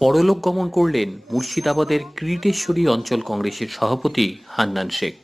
পরলোক গমন করলেন মুর্শিদাবাদের ক্রিটেশ্বরী অঞ্চল কংগ্রেসের সভাপতি হান্নান শেখ।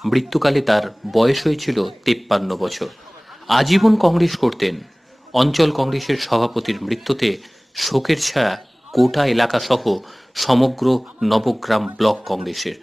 মৃত্যুকালে তার বয়স হয়েছিল 53 বছর। আজীবন কংগ্রেস করতেন। অঞ্চল কংগ্রেসের সভাপতির মৃত্যুতে শোকের ছায়া গোটা এলাকা সহ সমগ্র নবগ্রাম ব্লক কংগ্রেসের।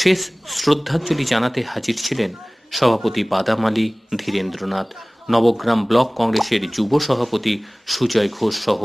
শেষ শ্রদ্ধাঞ্জলি জানাতে হাজির ছিলেন সভাপতি বাদাম আলী, ধীরেন্দ্রনাথ, নবগ্রাম ব্লক কংগ্রেসের যুব সভাপতি সুজয় ঘোষ সহ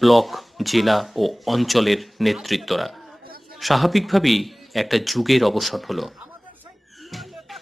ব্লক, জেলা ও অঞ্চলের নেতৃত্বরা। স্বাভাবিকভাবেই একটা যুগের অবসান হলো।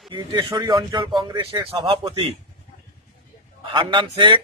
ক্রিটেশ্বরী অঞ্চল কংগ্রেসের সভাপতি হান্নান শেখ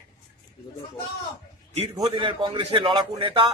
দীর্ঘদিনের কংগ্রেসের লড়াকু নেতা,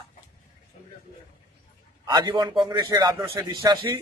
আজীবন কংগ্রেসের আদর্শে বিশ্বাসী।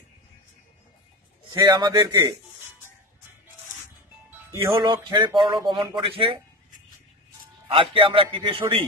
সে আমাদেরকে ইহলোক ছেড়ে পরলোক গমন করেছে। আজকে আমরা ক্রিটেশ্বরী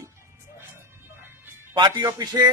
পার্টি অফিসে,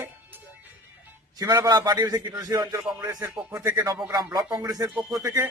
সীমানাপাড়া পার্টি অফিসে ক্রিটেশ্বরী অঞ্চল কংগ্রেসের পক্ষ থেকে, নবগ্রাম ব্লক কংগ্রেসের পক্ষ থেকে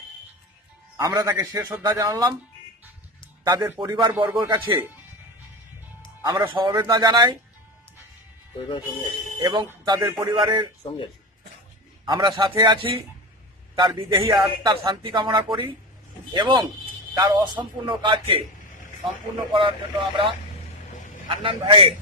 আমরা তাকে শেষ শ্রদ্ধা জানালাম। তাদের পরিবার বর্গের কাছে আমরা সমবেদনা জানাই এবং তাদের পরিবারের সঙ্গে আমরা সাথে আছি। তার বিদেহী আত্মার শান্তি কামনা করি এবং তার অসম্পূর্ণ কাজকে সম্পূর্ণ করার জন্য আমরা হান্নান ভাইয়ের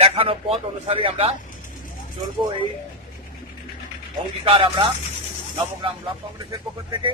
দেখানো পথ অনুসারে আমরা চলবো। এই অঙ্গীকার আমরা নবগ্রাম ব্লক কংগ্রেসের পক্ষ থেকে,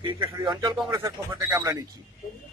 ক্রিটেশ্বরী অঞ্চল কংগ্রেসের পক্ষ থেকে আমরা নিচ্ছি।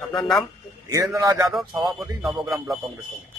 আপনার নাম? ধীরেন্দ্রনাথ যাদব, সভাপতি, নবগ্রাম ব্লক কংগ্রেস কমিটি।